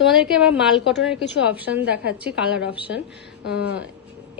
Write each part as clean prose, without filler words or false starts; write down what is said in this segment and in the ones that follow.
তোমাদেরকে এবার মাল কটনের কিছু অপশান দেখাচ্ছি, কালার অপশান।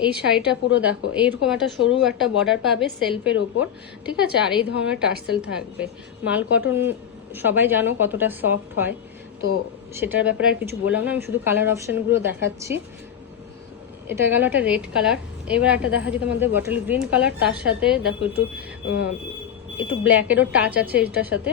এই শাড়িটা পুরো দেখো, এইরকম একটা সরু একটা বর্ডার পাবে সেলফের ওপর, ঠিক আছে। আর এই ধরনের টার্সেল থাকবে। মাল কটন সবাই জানো কতটা সফট হয়, তো সেটার ব্যাপারে আর কিছু বললাম না, আমি শুধু কালার অপশানগুলো দেখাচ্ছি। এটা গেল একটা রেড কালার। এবার একটা দেখাচ্ছি তোমাদের বটল গ্রিন কালার, তার সাথে দেখো একটু একটু ব্ল্যাকেরও টাচ আছে এটার সাথে।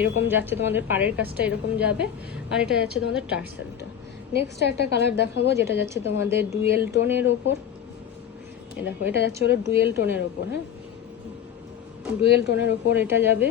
এরকম যাচ্ছে তোমাদের পাড়ের কাজটা, এরকম যাবে। আর এটা যাচ্ছে তোমাদের টার্সেলটা। নেক্সট একটা কালার দেখাবো যেটা যাচ্ছে তোমাদের ডুয়েল টোনের ওপর। দেখো এটা যাচ্ছে হলো ডুয়েল টোনের ওপর, হ্যাঁ, ডুয়েল টোনের ওপর এটা যাবে।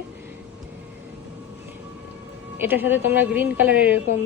এটার সাথে তোমরা গ্রিন কালারের এরকম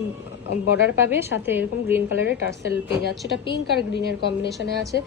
বর্ডার পাবে, সাথে এরকম গ্রিন কালারের টার্সেল পেয়ে যাচ্ছে। এটা পিঙ্ক আর গ্রিনের কম্বিনেশনে আছে।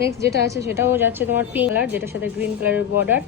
নেক্সট যেটা আছে সেটাও যাচ্ছে তোমার পিঙ্ক কালার, যেটার সাথে গ্রিন কালারের বর্ডার।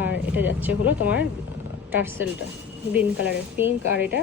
আর এটা যাচ্ছে হলো তোমার টার্সেলটা গ্রিন কালারের, পিঙ্ক আর এটা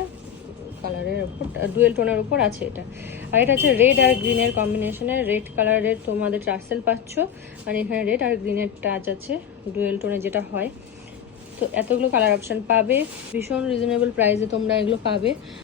কালারের উপর ডুয়েল টোনের উপর আছে এটা। আর এটা হচ্ছে রেড আর গ্রিনের কম্বিনেশনে, রেড কালারের তোমাদের টার্সেল পাচ্ছ, আর এখানে রেড আর গ্রিনের টাচ আছে ডুয়েল টোনে যেটা হয়। তো এতগুলো কালার অপশান পাবে, ভীষণ রিজনেবল প্রাইসে তোমরা এগুলো পাবে।